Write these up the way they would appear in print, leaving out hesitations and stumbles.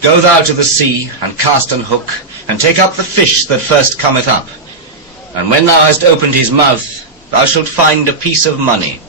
Go thou to the sea, and cast an hook, and take up the fish that first cometh up. And when thou hast opened his mouth, thou shalt find a piece of money.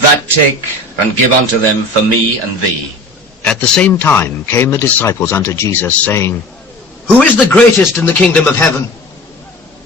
That take, and give unto them for me and thee. At the same time came the disciples unto Jesus, saying, Who is the greatest in the kingdom of heaven?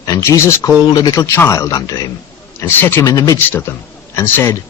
And Jesus called a little child unto him, and set him in the midst of them, and said,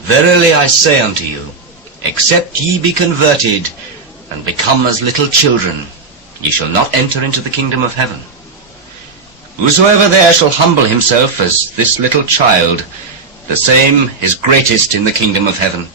Verily I say unto you, except ye be converted, and become as little children, ye shall not enter into the kingdom of heaven. Whosoever there shall humble himself as this little child, the same is greatest in the kingdom of heaven.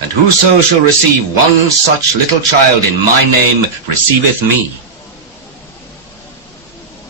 And whoso shall receive one such little child in my name receiveth me.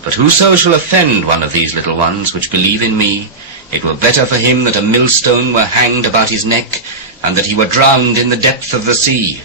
But whoso shall offend one of these little ones which believe in me, it were better for him that a millstone were hanged about his neck, and that he were drowned in the depth of the sea.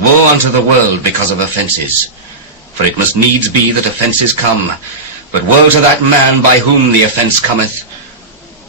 Woe unto the world because of offences, for it must needs be that offences come, but woe to that man by whom the offence cometh.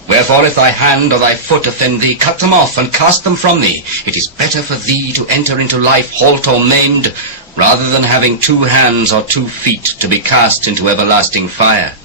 Wherefore if thy hand or thy foot offend thee, cut them off, and cast them from thee. It is better for thee to enter into life halt or maimed, rather than having 2 hands or 2 feet to be cast into everlasting fire.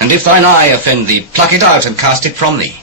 And if thine eye offend thee, pluck it out and cast it from thee.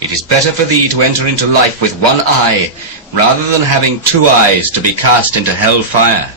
It is better for thee to enter into life with 1 eye, rather than having 2 eyes to be cast into hell fire.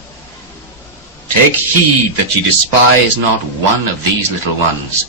Take heed that ye despise not one of these little ones.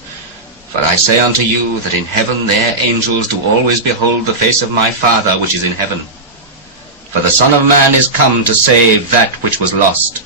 For I say unto you that in heaven their angels do always behold the face of my Father which is in heaven. For the Son of Man is come to save that which was lost.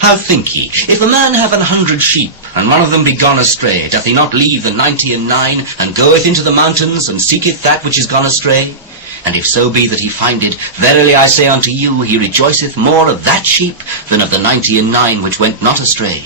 How think ye, if a man have 100 sheep, and one of them be gone astray, doth he not leave the 99, and goeth into the mountains, and seeketh that which is gone astray? And if so be that he find it, verily I say unto you, he rejoiceth more of that sheep than of the 99 which went not astray.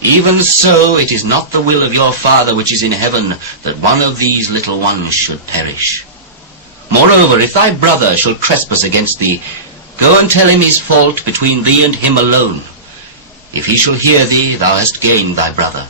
Even so it is not the will of your Father which is in heaven, that one of these little ones should perish. Moreover, if thy brother shall trespass against thee, go and tell him his fault between thee and him alone. If he shall hear thee, thou hast gained thy brother.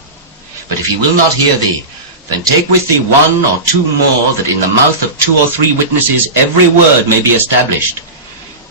But if he will not hear thee, then take with thee 1 or 2 more, that in the mouth of 2 or 3 witnesses every word may be established.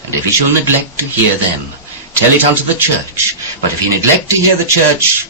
And if he shall neglect to hear them, tell it unto the church. But if he neglect to hear the church,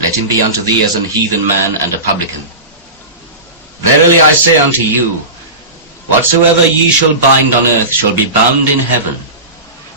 let him be unto thee as an heathen man and a publican. Verily I say unto you, whatsoever ye shall bind on earth shall be bound in heaven,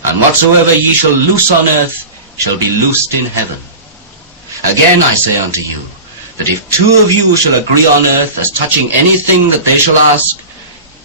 and whatsoever ye shall loose on earth shall be loosed in heaven. Again I say unto you, that if 2 of you shall agree on earth as touching anything that they shall ask,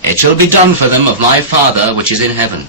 it shall be done for them of my Father which is in heaven.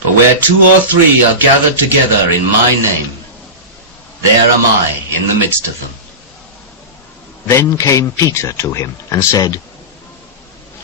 For where 2 or 3 are gathered together in my name, there am I in the midst of them. Then came Peter to him, and said,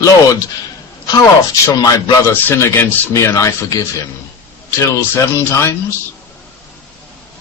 Lord, how oft shall my brother sin against me, and I forgive him? Till 7 times?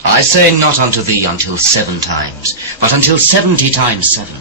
I say not unto thee until 7 times, but until 70 times 7.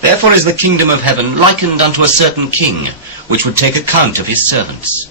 Therefore is the kingdom of heaven likened unto a certain king, which would take account of his servants.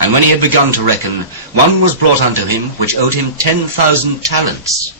And when he had begun to reckon, one was brought unto him, which owed him 10,000 talents.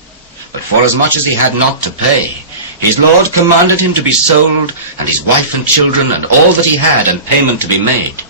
But forasmuch as he had not to pay, his lord commanded him to be sold, and his wife and children, and all that he had, and payment to be made.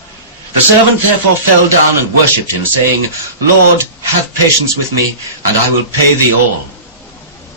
The servant therefore fell down and worshipped him, saying, Lord, have patience with me, and I will pay thee all.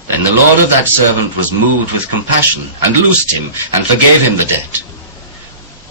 Then the lord of that servant was moved with compassion, and loosed him, and forgave him the debt.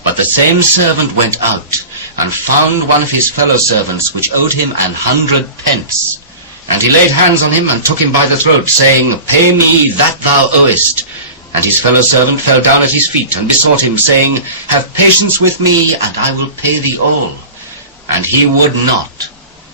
But the same servant went out, and found one of his fellow servants, which owed him 100 pence. And he laid hands on him, and took him by the throat, saying, Pay me that thou owest. And his fellow servant fell down at his feet, and besought him, saying, Have patience with me, and I will pay thee all. And he would not,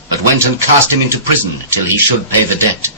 but went and cast him into prison, till he should pay the debt.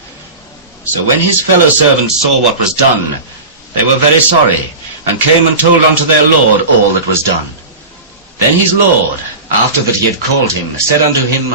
So when his fellow servants saw what was done, they were very sorry, and came and told unto their lord all that was done. Then his lord, after that he had called him, said unto him,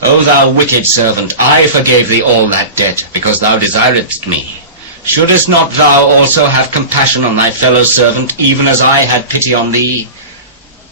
O thou wicked servant, I forgave thee all that debt, because thou desiredst me. Shouldest not thou also have compassion on thy fellow servant, even as I had pity on thee?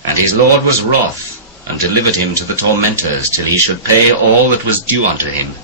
And his lord was wroth, and delivered him to the tormentors, till he should pay all that was due unto him.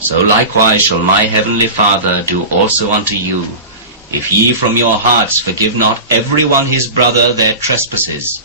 So likewise shall my heavenly Father do also unto you, if ye from your hearts forgive not every one his brother their trespasses.